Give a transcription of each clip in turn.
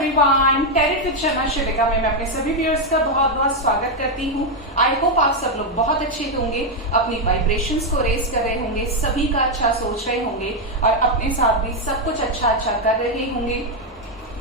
Everyone, टेरेट with Sharma शिविका में मैं अपने सभी व्यूअर्स का बहुत बहुत स्वागत करती हूँ। आई होप आप सब लोग बहुत अच्छे होंगे, अपनी वाइब्रेशंस को रेज कर रहे होंगे, सभी का अच्छा सोच रहे होंगे और अपने साथ भी सब कुछ अच्छा कर रहे होंगे,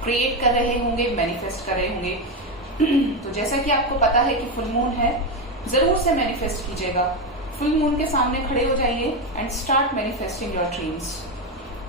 क्रिएट कर रहे होंगे, मैनिफेस्ट कर रहे होंगे। तो जैसा कि आपको पता है कि फुल मून है, जरूर से मैनिफेस्ट कीजिएगा। फुल मून के सामने खड़े हो जाइए and start manifesting your dreams.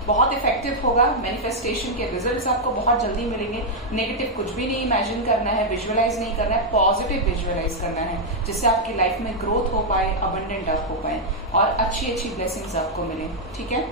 बहुत इफेक्टिव होगा। मैनिफेस्टेशन के रिजल्ट्स आपको बहुत जल्दी मिलेंगे। नेगेटिव कुछ भी नहीं इमेजिन करना है, विजुअलाइज नहीं करना है, पॉजिटिव विजुअलाइज करना है, जिससे आपकी लाइफ में ग्रोथ हो पाए, अबंडेंट आप हो पाए और अच्छी अच्छी ब्लेसिंग्स आपको मिले। ठीक है,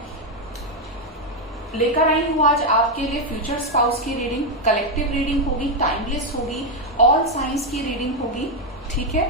लेकर आई हूँ आज आपके लिए फ्यूचर स्पाउस की रीडिंग। कलेक्टिव रीडिंग होगी, टाइमलेस होगी, ऑल साइंस की रीडिंग होगी। ठीक है,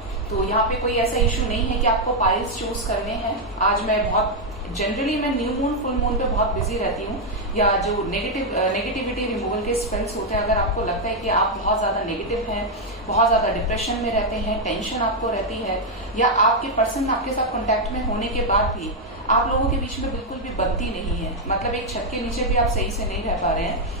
तो यहाँ पे कोई ऐसा इश्यू नहीं है कि आपको पाइल्स चूज करने हैं। आज मैं बहुत जनरली मैं न्यू मून फुल मून पे बहुत बिजी रहती हूँ, या जो नेगेटिविटी रिमूवल के स्पेल्स होते हैं। अगर आपको लगता है कि आप बहुत ज्यादा नेगेटिव हैं, बहुत ज्यादा डिप्रेशन में रहते हैं, टेंशन आपको रहती है, या आपके पर्सन आपके साथ कांटेक्ट में होने के बाद भी आप लोगों के बीच में बिल्कुल भी बनती नहीं है, मतलब एक छत के नीचे भी आप सही से नहीं रह पा रहे हैं,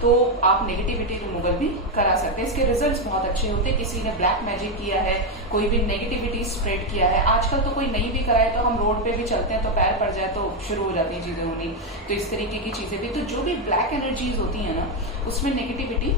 तो आप नेगेटिविटी रिमूवल भी करा सकते हैं। इसके रिजल्ट्स बहुत अच्छे होते हैं। किसी ने ब्लैक मैजिक किया है, कोई भी नेगेटिविटी स्प्रेड किया है, आजकल तो कोई नहीं भी कराए तो हम रोड पे भी चलते हैं तो पैर पड़ जाए तो शुरू हो जाती है चीजें होनी। तो इस तरीके की चीजें भी, तो जो भी ब्लैक एनर्जीज होती है ना, उसमें नेगेटिविटी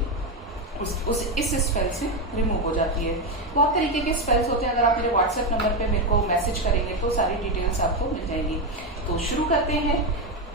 इस स्पेल से रिमूव हो जाती है। बहुत तरीके के स्पेल्स होते हैं। अगर आप मेरे व्हाट्सएप नंबर पे मेरे को मैसेज करेंगे तो सारी डिटेल्स आपको मिल जाएंगी। तो शुरू करते हैं।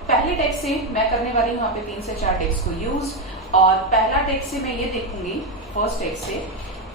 पहले डेक से मैं करने वाली हूँ यहाँ पे 3 से 4 डेक्स को यूज, और पहला डेक से मैं ये देखूंगी, फर्स्ट डेक से,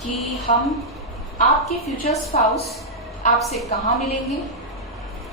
कि हम आपके फ्यूचर स्पाउस आपसे कहाँ मिलेंगे।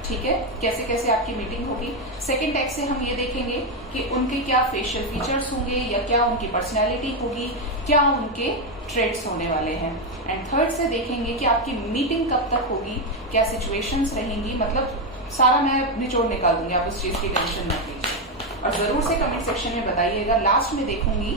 ठीक है, कैसे कैसे आपकी मीटिंग होगी। सेकंड डेक से हम ये देखेंगे कि उनके क्या फेशियल फीचर्स होंगे, या क्या उनकी पर्सनैलिटी होगी, क्या उनके ट्रेड्स होने वाले हैं। एंड थर्ड से देखेंगे कि आपकी मीटिंग कब तक होगी, क्या सिचुएशंस रहेंगी। मतलब सारा मैं निचोड़ निकाल दूंगी, आप उस चीज की टेंशन मत लीजिए और जरूर से कमेंट सेक्शन में बताइएगा। लास्ट में देखूंगी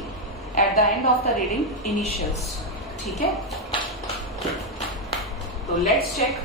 at the end of the reading initials. ठीक है, तो लेट्स चेक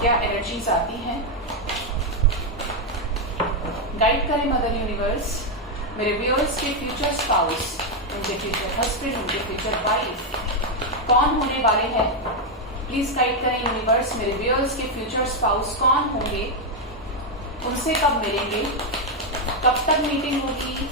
क्या एनर्जीज आती हैं। गाइड करें मदर यूनिवर्स मेरे व्यूअर्स के फ्यूचर स्पाउस, उनके फ्यूचर हस्बैंड, उनके फ्यूचर वाइफ कौन होने वाले हैं। प्लीज गाइड करें यूनिवर्स मेरे व्यूअर्स के फ्यूचर स्पाउस कौन होंगे, उनसे कब मिलेंगे, कब तक मीटिंग होगी,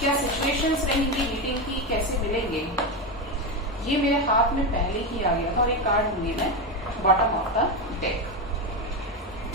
क्या सिचुएशंस रहेंगी मीटिंग की, कैसे मिलेंगे। ये मेरे हाथ में पहले ही आ गया था और एक कार्ड दूंगी मैं बॉटम ऑफ द डेक।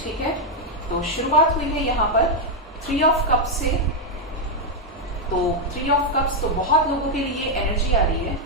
ठीक है, तो शुरुआत हुई है यहाँ पर 3 ऑफ कप्स से। तो 3 ऑफ कप्स तो बहुत लोगों के लिए एनर्जी आ रही है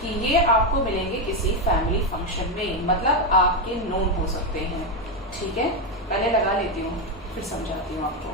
कि ये आपको मिलेंगे किसी फैमिली फंक्शन में, मतलब आपके नोन हो सकते हैं। ठीक है, पहले लगा लेती हूँ फिर समझाती हूँ आपको,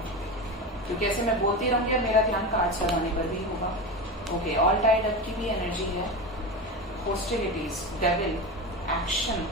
क्योंकि ऐसे मैं बोलती रहूंगी और मेरा ध्यान कार्ड्स लगाने पर भी होगा। ओके, ऑल टाइड अप की भी एनर्जी है, hostilities, devil, action,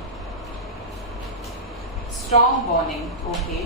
strong warning. Okay,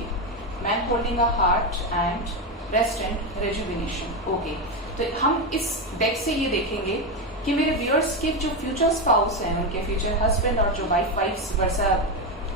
man holding a heart and rest and rejuvenation. Okay, तो हम इस डेक से ये देखेंगे कि मेरे व्यूअर्स के जो फ्यूचर स्पाउस हैं, उनके फ्यूचर हस्बैंड और जो वाइफ वर्सा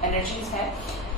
एनर्जीज हैं,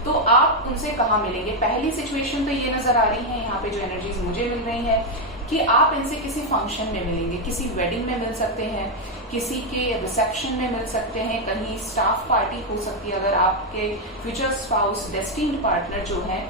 तो आप उनसे कहाँ मिलेंगे। पहली सिचुएशन तो ये नजर आ रही है यहाँ पे, जो एनर्जीज मुझे मिल रही है कि आप इनसे किसी फंक्शन में मिलेंगे, किसी वेडिंग में मिल सकते हैं, किसी के रिसेप्शन में मिल सकते हैं, कहीं स्टाफ पार्टी हो सकती है। अगर आपके फ्यूचर स्पाउस डेस्टिन्ड पार्टनर जो है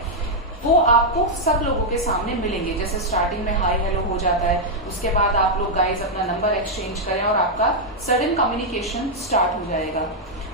वो आपको सब लोगों के सामने मिलेंगे। जैसे स्टार्टिंग में हाई हेलो हो जाता है, उसके बाद आप लोग गाइज अपना नंबर एक्सचेंज करें और आपका सडन कम्युनिकेशन स्टार्ट हो जाएगा।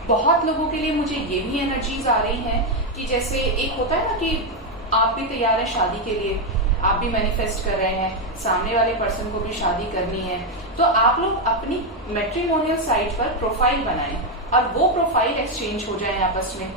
बहुत लोगों के लिए मुझे ये भी एनर्जीज आ रही हैं कि जैसे एक होता है ना कि आप भी तैयार है शादी के लिए, आप भी मैनिफेस्ट कर रहे हैं, सामने वाले पर्सन को भी शादी करनी है, तो आप लोग अपनी मैट्रिमोनियल साइट पर प्रोफाइल बनाएं और वो प्रोफाइल एक्सचेंज हो जाए आपस में।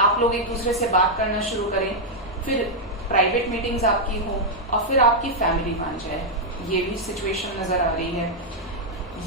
आप लोग एक दूसरे से बात करना शुरू करें, फिर प्राइवेट मीटिंग्स आपकी हो और फिर आपकी फैमिली बन जाए। ये भी सिचुएशन नजर आ रही है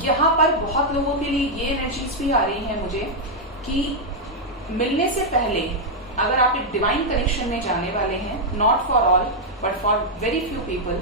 यहाँ पर। बहुत लोगों के लिए ये एनर्जीज भी आ रही है मुझे कि मिलने से पहले अगर आप एक डिवाइन कनेक्शन में जाने वाले हैं, not for all but for very few people,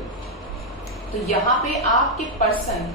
तो यहाँ पे आपके पर्सन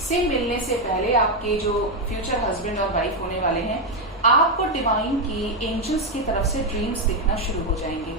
से मिलने से पहले आपके जो फ्यूचर हस्बैंड और वाइफ होने वाले हैं, आपको डिवाइन की एंजल्स की तरफ से ड्रीम्स दिखना शुरू हो जाएंगे।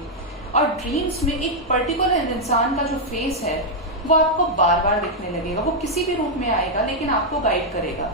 और ड्रीम्स में एक पर्टिकुलर इंसान का जो फेस है वो आपको बार बार दिखने लगेगा। वो किसी भी रूप में आएगा लेकिन आपको गाइड करेगा।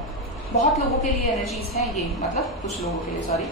बहुत लोगों के लिए एनर्जीज हैं ये, मतलब कुछ लोगों के लिए, सॉरी,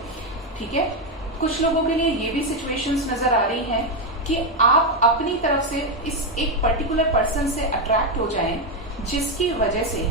ठीक है। कुछ लोगों के लिए ये भी सिचुएशंस नजर आ रही हैं कि आप अपनी तरफ से इस एक पर्टिकुलर पर्सन से अट्रैक्ट हो जाएं, जिसकी वजह से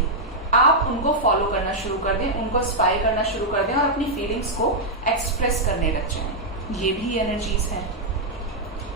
आप उनको फॉलो करना शुरू कर दें, उनको स्पाई करना शुरू कर दें और अपनी फीलिंग्स को एक्सप्रेस करने लग जाएं। ये भी एनर्जीज हैं,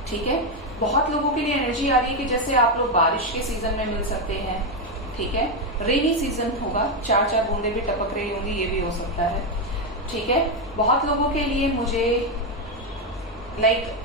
ठीक है। बहुत लोगों के लिए एनर्जी आ रही है कि जैसे आप लोग बारिश के सीजन में मिल सकते हैं, ठीक है। रेनी सीजन होगा, 4-4 बूंदे भी टपक रही होंगी, ये भी हो सकता है, ठीक है। बहुत लोगों के लिए मुझे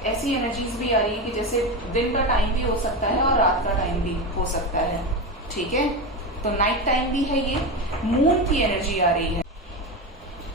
ऐसी एनर्जीज भी आ रही है कि जैसे दिन का टाइम भी हो सकता है और रात का टाइम भी हो सकता है, ठीक है। तो नाइट टाइम भी है, ये मून की एनर्जी आ रही है।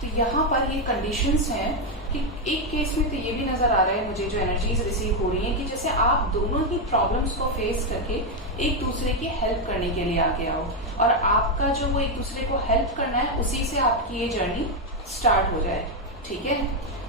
तो यहाँ पर ये कंडीशंस हैं कि एक केस में तो ये भी नजर आ रहा है मुझे, जो एनर्जीज रिसीव हो रही हैं, कि जैसे आप दोनों ही प्रॉब्लम्स को फेस करके एक दूसरे की हेल्प करने के लिए आगे आओ, और आपका जो वो एक दूसरे को हेल्प करना है, उसी से आपकी ये जर्नी स्टार्ट हो जाए, ठीक है।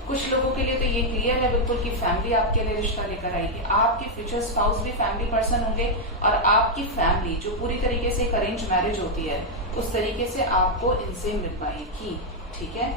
कुछ लोगों के लिए तो ये क्लियर है बिल्कुल कि फैमिली आपके लिए रिश्ता लेकर आएगी। आपके फ्यूचर स्पाउस भी फैमिली पर्सन होंगे, और आपकी फैमिली जो पूरी तरीके से एक अरेंज मैरिज होती है, उस तरीके से आपको इनसे मिल पाएगी, ठीक है।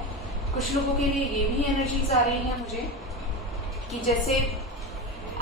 कुछ लोगों के लिए ये भी एनर्जीज आ रही है मुझे कि जैसे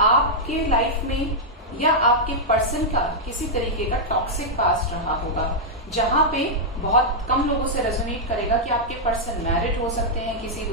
आपके लाइफ में या आपके पर्सन का किसी तरीके का टॉक्सिक पास्ट रहा होगा, जहां पे बहुत कम लोगों से रेजोनेट करेगा कि आपके पर्सन मैरिड हो सकते हैं किसी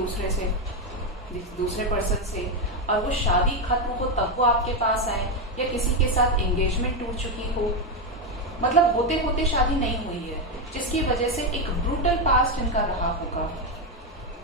दूसरे पर्सन से, और वो शादी खत्म हो तब वो आपके पास आए, या किसी के साथ एंगेजमेंट टूट चुकी हो, मतलब होते होते शादी नहीं हुई है, जिसकी वजह से एक ब्रूटल पास्ट इनका रहा होगा।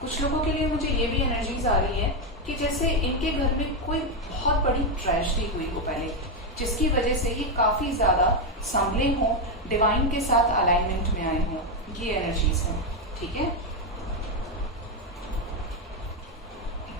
कुछ लोगों के लिए मुझे ये भी एनर्जीज आ रही है कि जैसे इनके घर में कोई बहुत बड़ी ट्रेजेडी हुई हो पहले, जिसकी वजह से ये काफी ज्यादा संभले हों, डिवाइन के साथ अलाइनमेंट में आए हों, ये एनर्जीज हैं, ठीक है।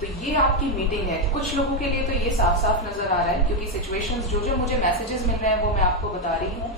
तो ये आपकी मीटिंग है। कुछ लोगों के लिए तो ये साफ साफ नजर आ रहा है, क्योंकि सिचुएशंस जो मुझे मैसेजेस मिल रहे हैं वो मैं आपको बता रही हूँ,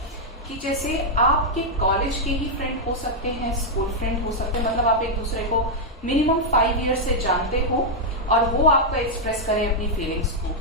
कि जैसे आपके कॉलेज के ही फ्रेंड हो सकते हैं, स्कूल फ्रेंड हो सकते हैं, मतलब आप एक दूसरे को मिनिमम 5 ईयर से जानते हो, और वो आपको एक्सप्रेस करें अपनी फीलिंग्स को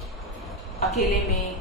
अकेले में,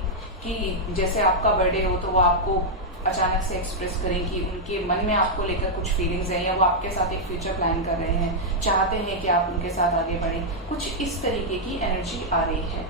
कि जैसे आपका बर्थडे हो तो वो आपको अचानक से एक्सप्रेस करें कि उनके मन में आपको लेकर कुछ फीलिंग्स हैं, या वो आपके साथ एक फ्यूचर प्लान कर रहे हैं, चाहते हैं कि आप उनके साथ आगे बढ़ें, कुछ इस तरीके की एनर्जी आ रही है।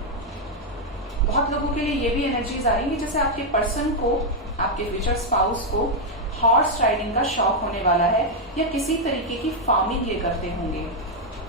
बहुत लोगों के लिए ये भी एनर्जीज आ रही है जैसे आपके पर्सन को, आपके फ्यूचर स्पाउस को हॉर्स राइडिंग का शौक होने वाला है, या किसी तरीके की फार्मिंग ये करते होंगे,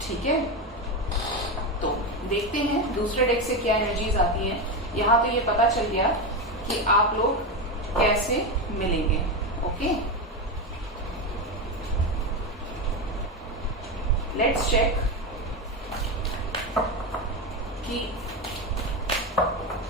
ठीक है। तो देखते हैं दूसरे डेक से क्या एनर्जीज आती हैं। यहाँ तो ये पता चल गया कि आप लोग कैसे मिलेंगे, ओके। लेट्स चेक कि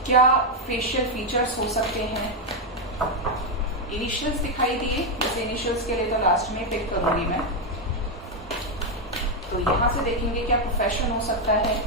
क्या फेशियल फीचर्स हो सकते हैं। इनिशियल्स दिखाई दिए, जैसे इनिशियल्स के लिए तो लास्ट में पिक करूंगी मैं। तो यहां से देखेंगे क्या प्रोफेशन हो सकता है,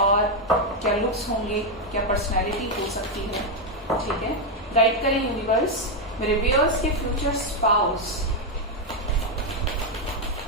और क्या लुक्स होंगे, क्या पर्सनैलिटी हो सकती है, ठीक है। गाइड करें यूनिवर्स मेरे व्यूअर्स के फ्यूचर स्पाउस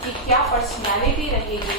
की क्या पर्सनैलिटी रहेगी,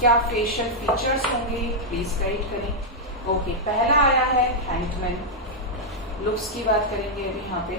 क्या फेशियल फीचर्स होंगे, प्लीज गाइड करें। ओके, पहला आया है हैंगमैन। लुक्स की बात करेंगे अभी यहाँ पे,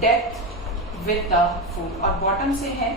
डेथ विद द फूल, और बॉटम से है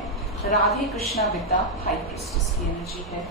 Radhe Krishna with the high priestess की एनर्जी है,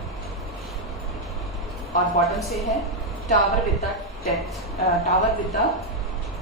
और बॉटम से है tower with the death, tower with the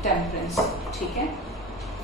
temperance, ठीक है।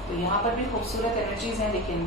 तो यहाँ पर भी खूबसूरत एनर्जीज हैं, लेकिन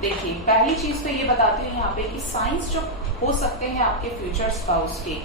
देखिए पहली चीज तो ये बताती हूँ यहाँ पे कि साइंस जो हो सकते हैं आपके फ्यूचर स्पाउस के,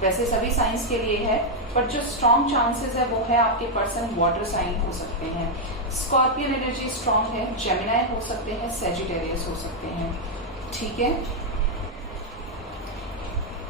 वैसे सभी साइंस के लिए है, पर जो स्ट्रॉन्ग चांसेस है वो है आपके पर्सन वाटर साइन हो सकते हैं, स्कॉर्पियन एनर्जी स्ट्रॉन्ग है, जेमिनाई हो सकते हैं, सेजिटेरियस हो सकते हैं, ठीक है।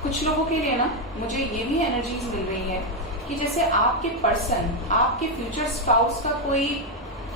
कुछ लोगों के लिए ना मुझे ये भी एनर्जीज मिल रही है कि जैसे आपके पर्सन, आपके फ्यूचर स्पाउस का कोई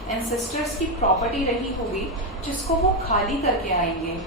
एंसेस्टर्स की प्रॉपर्टी रही होगी जिसको वो खाली करके आएंगे,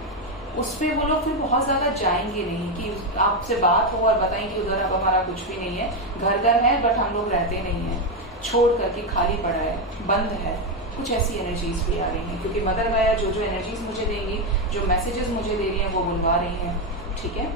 उस पे वो लोग फिर बहुत ज्यादा जाएंगे नहीं, कि आपसे बात हो और बताएं कि उधर अब हमारा कुछ भी नहीं है, घर है बट हम लोग रहते नहीं है, छोड़ करके खाली पड़ा है, बंद है, कुछ ऐसी एनर्जीज भी आ रही हैं, क्योंकि मदर माया जो एनर्जीज मुझे देंगी, जो मैसेजेस मुझे दे रही हैं वो बुलवा रही हैं, ठीक है।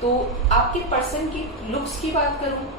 तो आपके पर्सन की लुक्स की बात करूं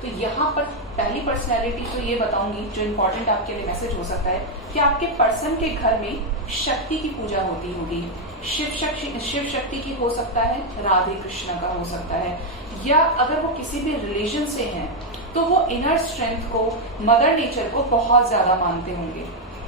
तो यहाँ पर पहली पर्सनैलिटी तो ये बताऊंगी जो इम्पोर्टेंट आपके लिए मैसेज हो सकता है कि आपके पर्सन के घर में शक्ति की पूजा होती होगी। शिव शक्ति की हो सकता है, राधे कृष्ण का हो सकता है, या अगर वो किसी भी रिलीजन से हैं तो वो इनर स्ट्रेंथ को, मदर नेचर को बहुत ज्यादा मानते होंगे।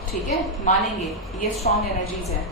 ठीक है, मानेंगे, ये स्ट्रॉन्ग एनर्जीज है।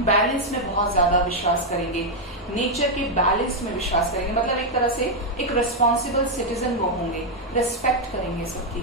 बैलेंस में बहुत ज्यादा विश्वास करेंगे, नेचर के बैलेंस में विश्वास करेंगे, मतलब एक तरह से एक रिस्पॉन्सिबल सिटीजन वो होंगे, रिस्पेक्ट करेंगे सबकी।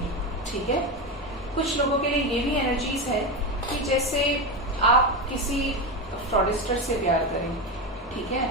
ठीक है, कुछ लोगों के लिए ये भी एनर्जीज है कि जैसे आप किसी फ्रॉडिस्टर से प्यार करें, ठीक है,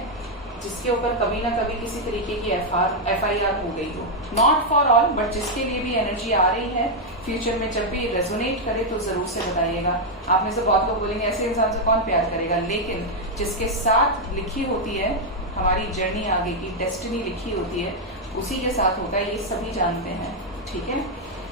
जिसके ऊपर कभी ना कभी किसी तरीके की FIR हो गई हो। नॉट फॉर ऑल, बट जिसके लिए भी एनर्जी आ रही है, फ्यूचर में जब भी रेजोनेट करे तो जरूर से बताइएगा। आप में से बहुत लोग बोलेंगे ऐसे इंसान से कौन प्यार करेगा, लेकिन जिसके साथ लिखी होती है हमारी जर्नी आगे की, डेस्टिनी लिखी होती है, उसी के साथ होता है, ये सभी जानते हैं। ठीक है,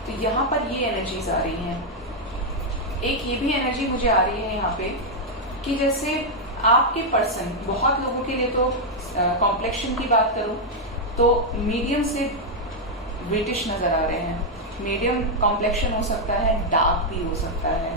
तो यहाँ पर ये एनर्जीज आ रही हैं। एक ये भी एनर्जी मुझे आ रही है यहाँ पे कि जैसे आपके पर्सन, बहुत लोगों के लिए तो कॉम्प्लेक्शन की बात करूं तो मीडियम से ब्रिटिश नजर आ रहे हैं। मीडियम कॉम्प्लेक्शन हो सकता है, डार्क भी हो सकता है।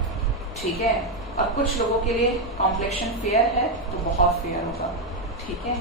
ठीक है, और कुछ लोगों के लिए कॉम्प्लेक्शन फेयर है तो बहुत फेयर होगा। ठीक है,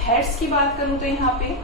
हेयर्स की बात करूं तो यहाँ पे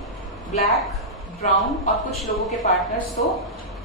ब्लैक, ब्राउन, और कुछ लोगों के पार्टनर्स तो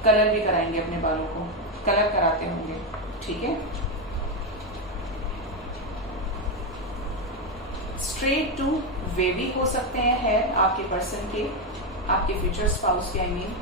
कलर भी कराएंगे, अपने बालों को कलर कराते होंगे। ठीक है, स्ट्रेट टू वेवी हो सकते हैं हेयर आपके पर्सन के, आपके फ्यूचर स्पाउस के, आई मीन।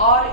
और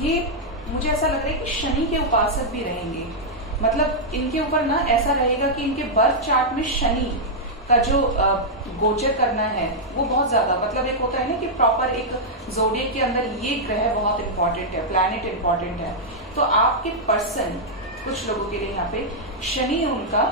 ये मुझे ऐसा लग रहा है कि शनि के उपासक भी रहेंगे, मतलब इनके ऊपर ना ऐसा रहेगा कि इनके बर्थ चार्ट में शनि का जो गोचर करना है वो बहुत ज्यादा, मतलब एक होता है ना कि प्रॉपर एक जोडियक के अंदर ये ग्रह बहुत इंपॉर्टेंट है, प्लैनेट इंपॉर्टेंट है। तो आपके पर्सन, कुछ लोगों के लिए यहाँ पे शनि उनका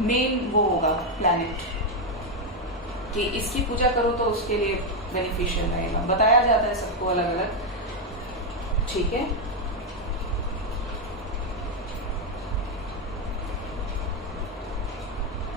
मेन वो होगा प्लैनेट, कि इसकी पूजा करो तो उसके लिए बेनिफिशियल रहेगा। बताया जाता है सबको अलग अलग। ठीक है,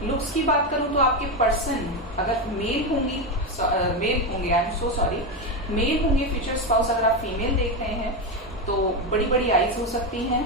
लुक्स की बात करूं तो आपके पर्सन अगर मेल होंगे, I am so sorry, male होंगे फ्यूचर स्पाउस, अगर आप फीमेल देख रहे हैं तो बड़ी बड़ी आईज हो सकती हैं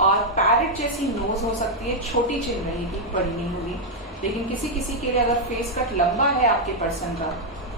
और पैरेट जैसी नोज हो सकती है, छोटी चिन रहेगी, बड़ी नहीं होगी। लेकिन किसी किसी के लिए अगर फेस कट लंबा है आपके पर्सन का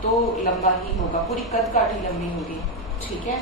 तो लंबा ही होगा, पूरी कद काठी लंबी होगी। ठीक है,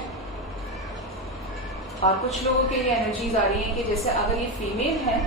और कुछ लोगों के लिए एनर्जीज आ रही है कि जैसे अगर ये फीमेल है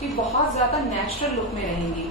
कि बहुत ज्यादा नेचुरल लुक में रहेंगी,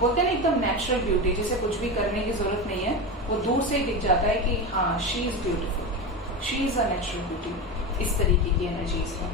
बोलते हैं ना एकदम नेचुरल ब्यूटी, जिसे कुछ भी करने की जरूरत नहीं है, वो दूर से ही दिख जाता है कि हाँ she is beautiful, she is a natural beauty. इस तरीके की एनर्जीज है।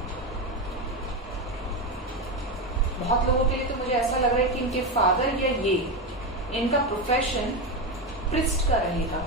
बहुत लोगों के लिए तो मुझे ऐसा लग रहा है कि इनके फादर या ये, इनका प्रोफेशन प्रिस्ट का रहेगा।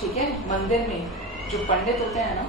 ठीक है, मंदिर में जो पंडित होते हैं ना,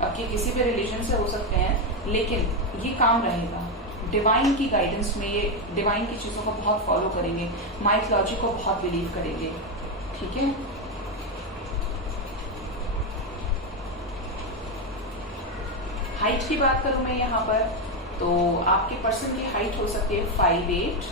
अब की किसी भी रिलीजन से हो सकते हैं, लेकिन ये काम रहेगा डिवाइन की गाइडेंस में, ये डिवाइन की चीजों को बहुत फॉलो करेंगे, माइथोलॉजी को बहुत बिलीव करेंगे। ठीक है, हाइट की बात करूं मैं यहाँ पर तो आपके पर्सन की हाइट हो सकती है 5'8",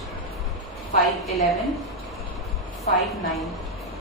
5'11", 5'9",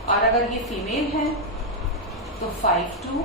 और अगर ये फीमेल है तो 5'2",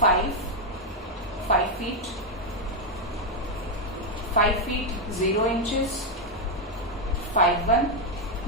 5 फीट, 5 फीट 0 इंचेस, 5'1",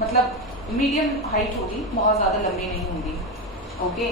मतलब मीडियम हाइट होगी, बहुत ज्यादा लंबी नहीं होगी। ओके,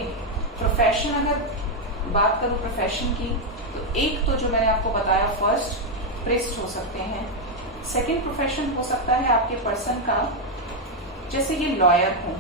प्रोफेशन अगर बात करूं प्रोफेशन की तो एक तो जो मैंने आपको बताया फर्स्ट प्रिस्ट हो सकते हैं, सेकंड प्रोफेशन हो सकता है आपके पर्सन का जैसे ये लॉयर हो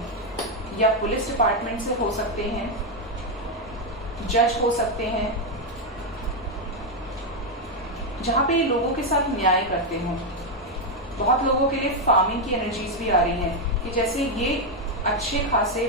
या पुलिस डिपार्टमेंट से हो सकते हैं, जज हो सकते हैं, जहां पे ये लोगों के साथ न्याय करते हो। बहुत लोगों के लिए फार्मिंग की एनर्जीज भी आ रही हैं कि जैसे ये अच्छे खासे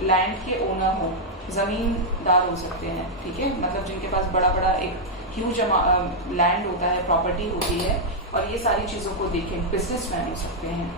लैंड के ओनर हो, जमींदार हो सकते हैं। ठीक है, मतलब जिनके पास बड़ा बड़ा एक ह्यूज लैंड होता है, प्रॉपर्टी होती है, और ये सारी चीजों को देखें, बिजनेसमैन हो सकते हैं,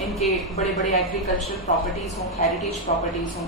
इनके बड़े बड़े एग्रीकल्चरल प्रॉपर्टीज हों, हेरिटेज प्रॉपर्टीज हों।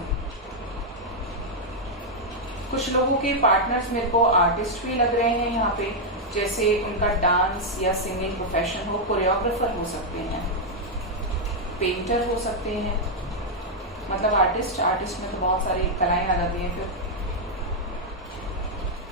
कुछ लोगों के पार्टनर्स मेरे को आर्टिस्ट भी लग रहे हैं यहाँ पे, जैसे उनका डांस या सिंगिंग प्रोफेशन हो, कोरियोग्राफर हो सकते हैं, पेंटर हो सकते हैं, मतलब आर्टिस्ट में तो बहुत सारी कलाएं आ जाती हैं। फिर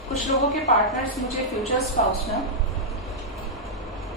कुछ लोगों के पार्टनर्स मुझे फ्यूचर स्पाउस ना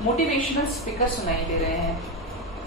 मोटिवेशनल स्पीकर सुनाई दे रहे हैं।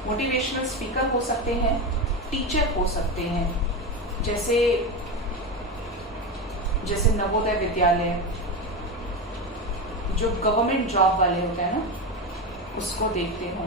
मोटिवेशनल स्पीकर हो सकते हैं, टीचर हो सकते हैं, जैसे नवोदय विद्यालय, जो गवर्नमेंट जॉब वाले होते हैं ना, उसको देखते हो।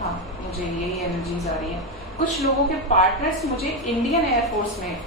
हाँ, मुझे यही एनर्जीज आ रही है। कुछ लोगों के पार्टनर्स मुझे इंडियन एयरफोर्स में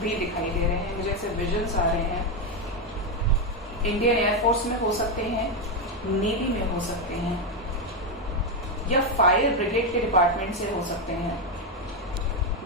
भी दिखाई दे रहे हैं, मुझे ऐसे विजन्स आ रहे हैं। इंडियन एयरफोर्स में हो सकते हैं, नेवी में हो सकते हैं, या फायर ब्रिगेड के डिपार्टमेंट से हो सकते हैं,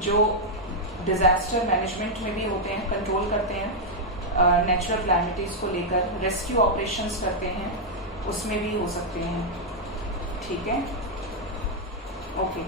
जो डिजास्टर मैनेजमेंट में भी होते हैं, कंट्रोल करते हैं, नेचुरल क्लैमिटीज को लेकर रेस्क्यू ऑपरेशंस करते हैं, उसमें भी हो सकते हैं। ठीक है, ओके।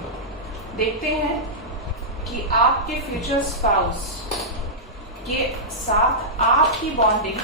देखते हैं कि आपके फ्यूचर स्पाउस के साथ आपकी बॉन्डिंग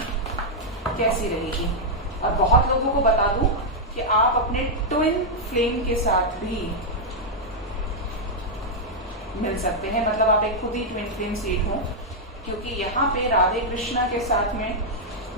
कैसी रहेगी। और बहुत लोगों को बता दूं कि आप अपने ट्विन फ्लेम के साथ भी मिल सकते हैं, मतलब आप एक खुद ही ट्विन फ्लेम सीड हो, क्योंकि यहाँ पे राधे कृष्णा के साथ में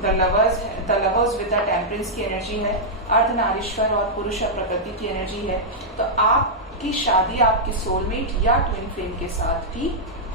the lovers with the temperance की एनर्जी है, अर्धनारीश्वर और पुरुष प्रकृति की एनर्जी है। तो आपकी शादी आपके सोलमेट या ट्विन फ्लेम के साथ भी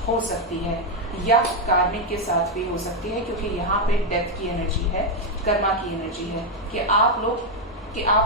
हो सकती है, या कार्मिक के साथ भी हो सकती है, क्योंकि यहाँ पे डेथ की एनर्जी है, कर्मा की एनर्जी है, कि आप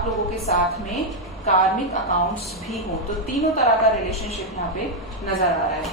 लोगों के साथ में कार्मिक अकाउंट्स भी हो। तो तीनों तरह का रिलेशनशिप यहाँ पे नजर आ रहा है।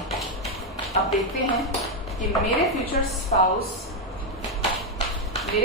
अब देखते हैं कि मेरे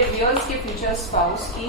व्यूअर्स के फ्यूचर स्पाउस की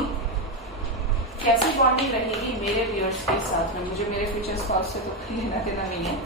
कैसी बॉन्डिंग रहेगी मेरे व्यूअर्स के साथ में। मुझे मेरे फ्यूचर स्पाउस से तो लेना देना नहीं है,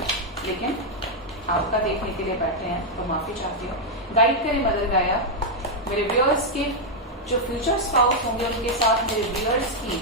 लेकिन आपका देखने के लिए बैठे हैं तो माफी चाहती हूँ। गाइड करें मदर गाया, मेरे व्यूअर्स के जो फ्यूचर स्पाउस होंगे उनके साथ मेरे व्यूअर्स की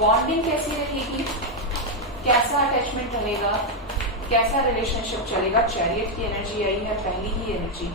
बॉन्डिंग कैसी रहेगी, कैसा अटैचमेंट रहेगा, कैसा रिलेशनशिप चलेगा। चैरियट की एनर्जी आई है, पहली ही एनर्जी।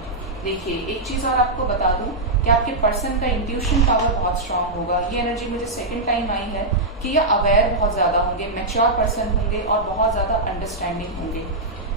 देखिए, एक चीज और आपको बता दूं कि आपके पर्सन का इंट्यूशन पावर बहुत स्ट्रांग होगा। ये एनर्जी मुझे सेकंड टाइम आई है कि ये अवेयर बहुत ज्यादा होंगे, मैच्योर पर्सन होंगे और बहुत ज्यादा अंडरस्टैंडिंग होंगे।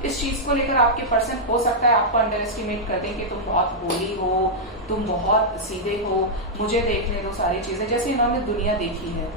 इस चीज को लेकर आपके पर्सन हो सकता है आपको अंडर एस्टिमेट कर दें कि तुम बहुत भोली हो, तुम बहुत सीधे हो, मुझे देखने दो सारी चीजें, जैसे इन्होंने दुनिया देखी है।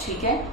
ठीक है,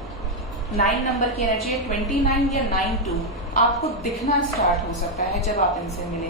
9 नंबर की एनर्जी है, 29 या 92 आपको दिखना स्टार्ट हो सकता है जब आप इनसे मिले।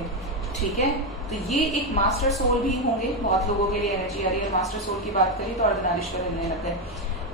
ठीक है, तो ये एक मास्टर सोल भी होंगे, बहुत लोगों के लिए एनर्जी आ रही है। मास्टर सोल की बात करें तो अर्धनारीश्वर हिलने लग गए,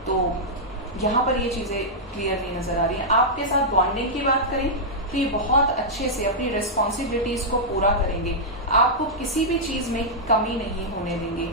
तो यहाँ पर ये चीजें क्लियरली नजर आ रही है। आपके साथ बॉन्डिंग की बात करें तो ये बहुत अच्छे से अपनी रिस्पॉन्सिबिलिटीज को पूरा करेंगे, आपको किसी भी चीज में कमी नहीं होने देंगे।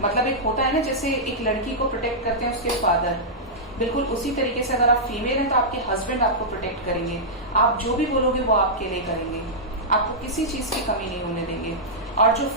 मतलब एक होता है ना, जैसे एक लड़की को प्रोटेक्ट करते हैं उसके फादर, बिल्कुल उसी तरीके से अगर आप फीमेल हैं तो आपके हस्बैंड आपको प्रोटेक्ट करेंगे। आप जो भी बोलोगे वो आपके लिए करेंगे, आपको किसी चीज की कमी नहीं होने देंगे। और जो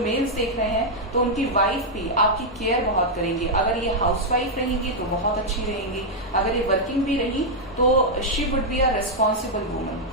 मेल्स देख रहे हैं तो उनकी वाइफ भी आपकी केयर बहुत करेंगी। अगर ये हाउसवाइफ रहेंगी तो बहुत अच्छी रहेंगी, अगर ये वर्किंग भी रही तो she would be a responsible woman.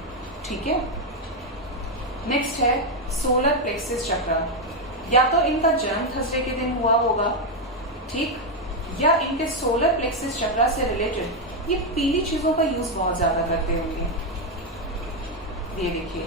ठीक है, नेक्स्ट है सोलर प्लेक्सिस चक्र। या तो इनका जन्म थर्सडे के दिन हुआ होगा, ठीक, या इनके सोलर प्लेक्सिस चक्र से रिलेटेड ये पीली चीजों का यूज बहुत ज्यादा करते होंगे। ये देखिए,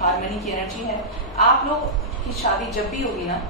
हार्मनी की एनर्जी है। आप लोग की शादी जब भी होगी ना,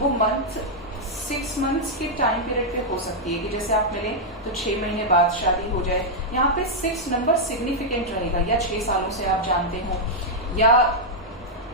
वो 6 मंथ्स के टाइम पीरियड पे हो सकती है, कि जैसे आप मिले तो 6 महीने बाद शादी हो जाए। यहाँ पे 6 नंबर सिग्निफिकेंट रहेगा, या 6 सालों से आप जानते हो, या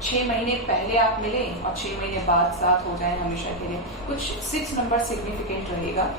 6 महीने पहले आप मिले और 6 महीने बाद साथ हो जाए हमेशा के लिए। कुछ 6 नंबर सिग्निफिकेंट रहेगा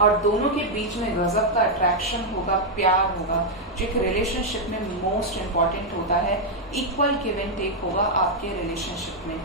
और दोनों के बीच में गजब का अट्रैक्शन होगा, प्यार होगा, जो एक रिलेशनशिप में मोस्ट इंपॉर्टेंट होता है। इक्वल गिव एंड टेक होगा आपके रिलेशनशिप में।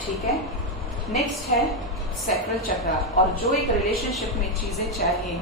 ठीक है, नेक्स्ट है सैक्रल चक्र। और जो एक रिलेशनशिप में चीजें चाहिए,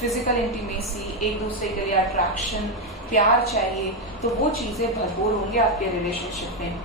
फिजिकल इंटीमेसी, एक दूसरे के लिए अट्रैक्शन, प्यार चाहिए, तो वो चीजें भरपूर होंगे आपके रिलेशनशिप में।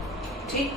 ठीक,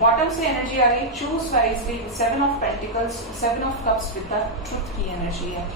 बॉटम से एनर्जी आ रही है, choose wisely, 7 of pentacles, 7 of cups with the truth की एनर्जी है।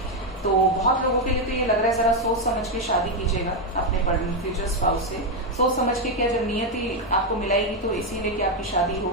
तो बहुत लोगों के लिए तो ये लग रहा है जरा सोच समझ के शादी कीजिएगा अपने फ्यूचर स्पाउस से, सोच समझ के क्या, जब नियति आपको मिलाएगी तो इसीलिए कि आपकी शादी हो।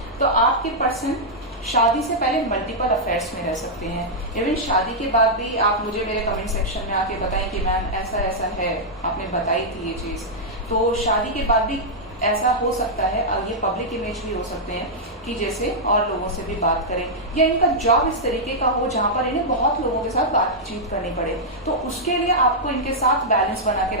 तो आपके पर्सन शादी से पहले मल्टीपल अफेयर्स में रह सकते हैं। इवन शादी के बाद भी आप मुझे मेरे कमेंट सेक्शन में आके बताएं कि मैम ऐसा ऐसा है, आपने बताई थी ये चीज। तो शादी के बाद भी ऐसा हो सकता है, और ये पब्लिक इमेज भी हो सकते हैं कि जैसे और लोगों से भी बात करें, या इनका जॉब इस तरीके का हो जहां पर इन्हें बहुत लोगों के साथ बातचीत करनी पड़े। तो उसके लिए आपको इनके साथ बैलेंस बना के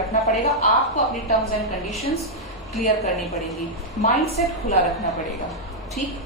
रखना पड़ेगा, आपको अपनी टर्म्स एंड कंडीशंस क्लियर करनी पड़ेगी, माइंडसेट खुला रखना पड़ेगा, ठीक,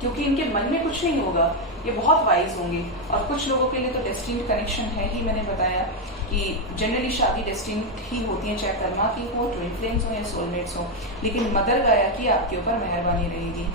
क्योंकि इनके मन में कुछ नहीं होगा, ये बहुत वाइज होंगे। और कुछ लोगों के लिए तो डेस्टिन्ड कनेक्शन है ही, मैंने बताया कि जनरली शादी डेस्टिन्ड ही होती है, चाहे कर्मा की हो, ट्विन फ्लेम्स हो या सोलमेट्स हो, लेकिन मदर गाया की आपके ऊपर मेहरबानी रहेगी,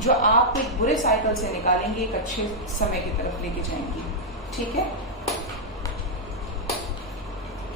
जो आपको एक बुरे साइकिल से निकालेंगे, एक अच्छे समय की तरफ लेके जाएंगी, ठीक है।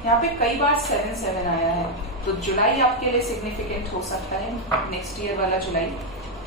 यहाँ पे कई बार 7-7 आया है, तो जुलाई आपके लिए सिग्निफिकेंट हो सकता है, नेक्स्ट ईयर वाला जुलाई,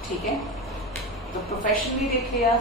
ठीक है। तो प्रोफेशन भी देख लिया,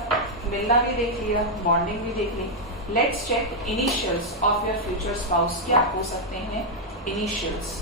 मिलना भी देख लिया, बॉन्डिंग भी देख ली। Let's check initials of your future spouse, क्या हो सकते हैं इनिशियल्स,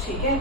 ठीक है।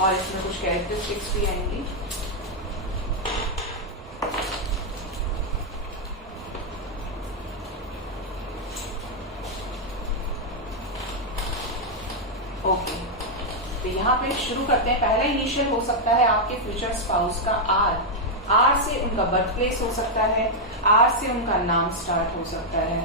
और इसमें कुछ कैरेक्टरिस्टिक्स भी आएंगी। ओके, तो यहाँ पे शुरू करते हैं। पहला इनिशियल हो सकता है आपके फ्यूचर स्पाउस का आर से उनका बर्थ प्लेस हो सकता है, आर से उनका नाम स्टार्ट हो सकता है,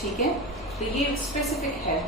ठीक है। तो ये स्पेसिफिक है,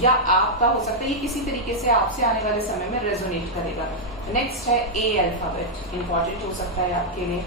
या आपका हो सकता है, ये किसी तरीके से आपसे आने वाले समय में रेजोनेट करेगा। नेक्स्ट है ए अल्फाबेट, इंपॉर्टेंट हो सकता है आपके लिए।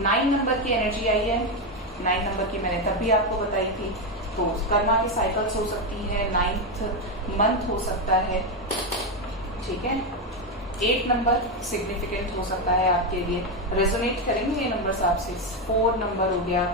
9 नंबर की एनर्जी आई है, 9 नंबर की मैंने तब भी आपको बताई थी, तो कर्मा की साइकिल्स हो सकती है, 9th मंथ हो सकता है, ठीक है। 8 नंबर सिग्निफिकेंट हो सकता है आपके लिए, रेजोनेट करेंगे ये नंबर आपसे। 4 नंबर हो गया,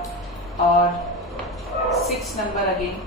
और 6 नंबर अगेन,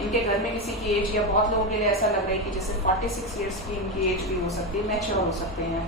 इनके घर में किसी की एज, या बहुत लोगों के लिए ऐसा लग रहा है कि जैसे 46 ईयर्स की इनकी एज भी हो सकती है, मैच्योर हो सकते हैं।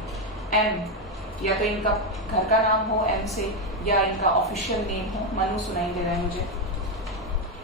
एम, या तो इनका घर का नाम हो एम से, या इनका ऑफिशियल नेम हो, मनु सुनाई दे रहा है मुझे।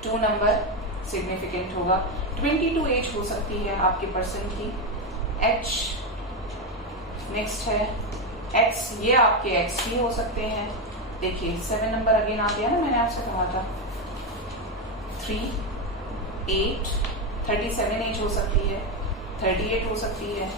2 नंबर सिग्निफिकेंट होगा। 22 एज हो सकती है आपके पर्सन की। एच, नेक्स्ट है एक्स, ये आपके एक्स भी हो सकते हैं। देखिए 7 नंबर अगेन आ गया ना, मैंने आपसे कहा था। 3, 8, 37 एज हो सकती है, 38 हो सकती है।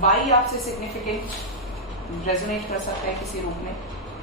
वाई आपसे सिग्निफिकेंट रेजोनेट कर सकता है किसी रूप में।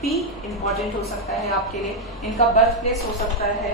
पी इंपॉर्टेंट हो सकता है आपके लिए, इनका बर्थ प्लेस हो सकता है,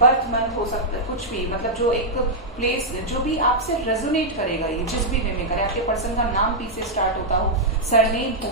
बर्थ मंथ हो सकता है, कुछ भी, मतलब जो एक प्लेस जो भी आपसे रेजोनेट करेगा, ये जिस भी वे में करे। आपके पर्सन का नाम पी से स्टार्ट होता हो, सरनेम हो।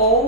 ओ,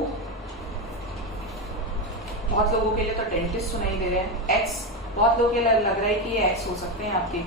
बहुत लोगों के लिए तो डेंटिस्ट सुनाई दे रहे हैं। एक्स, बहुत लोगों के लिए लग रहा है कि ये एक्स हो सकते हैं आपके।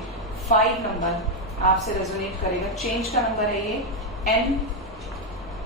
5 नंबर आपसे रेजोनेट करेगा, चेंज का नंबर है ये। एन,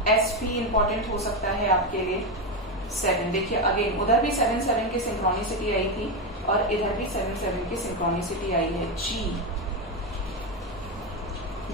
एस भी इंपॉर्टेंट हो सकता है आपके लिए। 7, देखिए अगेन उधर भी 7-7 की सिंक्रोनिसिटी आई थी, और इधर भी 7-7 की सिंक्रोनिसिटी आई है। जी,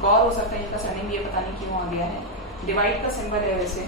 गौर हो सकता है इनका सरनेम, ये पता नहीं क्यों आ गया है। डिवाइड का सिंबल है वैसे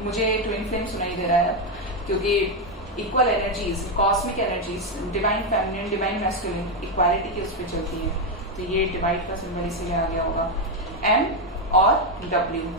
मुझे ट्विन फ्लेम सुनाई दे रहा है, क्योंकि equal energies, cosmic energies, divine feminine, divine masculine, equality की उस पर चलती है, तो ये डिवाइड का सिंबल इसलिए आ गया होगा। एम और डब्ल्यू,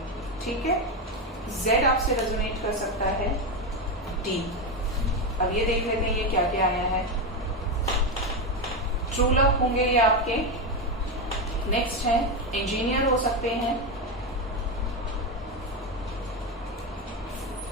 ठीक है। जेड आपसे रेजोनेट कर सकता है। डी, अब ये देख लेते हैं ये क्या क्या आया है। ट्रू लव होंगे ये आपके। नेक्स्ट है इंजीनियर हो सकते हैं।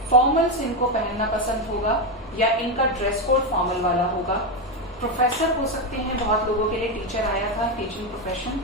फॉर्मल्स इनको पहनना पसंद होगा, या इनका ड्रेस कोड फॉर्मल वाला होगा। प्रोफेसर हो सकते हैं, बहुत लोगों के लिए टीचर आया था, टीचिंग प्रोफेशन।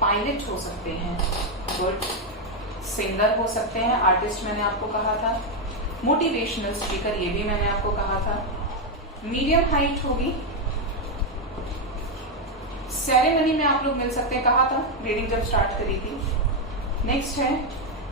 पायलट हो सकते हैं, गुड। सिंगर हो सकते हैं, आर्टिस्ट मैंने आपको कहा था। मोटिवेशनल स्पीकर, ये भी मैंने आपको कहा था। मीडियम हाइट होगी। सेरेमनी में आप लोग मिल सकते हैं, कहा था रीडिंग जब स्टार्ट करी थी। नेक्स्ट है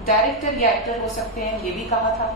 डायरेक्टर या एक्टर हो सकते हैं, ये भी कहा था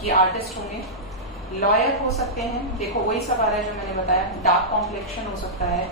कि आर्टिस्ट होंगे। लॉयर हो सकते हैं, देखो वही सब आ रहा है जो मैंने बताया। डार्क कॉम्प्लेक्शन हो सकता है।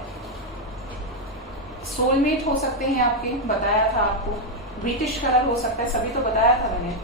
सोलमेट हो सकते हैं आपके, बताया था आपको। ब्रिटिश कलर हो सकता है, सभी तो बताया था मैंने।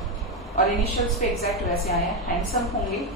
और इनिशियल्स पे एग्जैक्ट वैसे आए हैं। हैंडसम होंगे,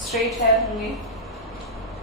स्ट्रेट हेयर होंगे,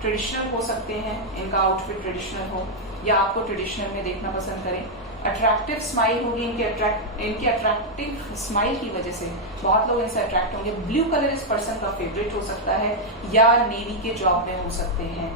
ट्रेडिशनल हो सकते हैं, इनका आउटफिट ट्रेडिशनल हो या आपको ट्रेडिशनल में देखना पसंद करें। अट्रैक्टिव स्माइल होगी इनकी अट्रैक्टिव स्माइल की वजह से बहुत लोग इनसे अट्रैक्ट होंगे। ब्लू कलर इस पर्सन का फेवरेट हो सकता है या नेवी के जॉब में हो सकते हैं।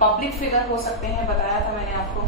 पब्लिक फिगर हो सकते हैं, बताया था मैंने आपको।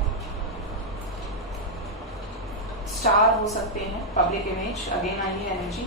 स्टार हो सकते हैं, पब्लिक इमेज, अगेन आई है एनर्जी।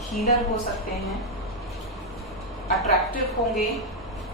हीलर हो सकते हैं, अट्रैक्टिव होंगे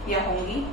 या होंगी।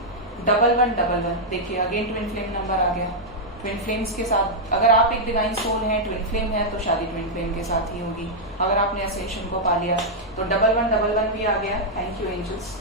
1111 देखिए अगेन ट्विन फ्लेम नंबर आ गया। ट्विन फ्लेम्स के साथ अगर आप एक डिवाइन सोल हैं, ट्विन फ्लेम है, तो शादी ट्विन फ्लेम के साथ ही होगी। अगर आपने असेंशन को पा लिया तो 1111 भी आ गया। Thank you angels.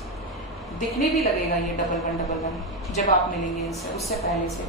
दिखने भी लगेगा ये 1111 जब आप मिलेंगे इनसे, उससे पहले से।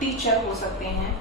टीचर हो सकते हैं,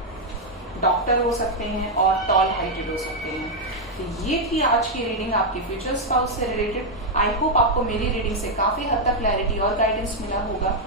डॉक्टर हो सकते हैं और टॉल हाइटेड हो सकते हैं। तो ये थी आज की रीडिंग आपकी फ्यूचर स्पाउस से रिलेटेड। आई होप आपको मेरी रीडिंग से काफी हद तक क्लैरिटी और गाइडेंस मिला होगा।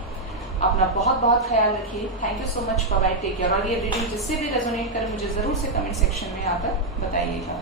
अपना बहुत बहुत ख्याल रखिए। Thank you so much, bye bye, take care. और ये रीडिंग जिससे भी रेजोनेट करे मुझे जरूर से कमेंट सेक्शन में आकर बताइएगा।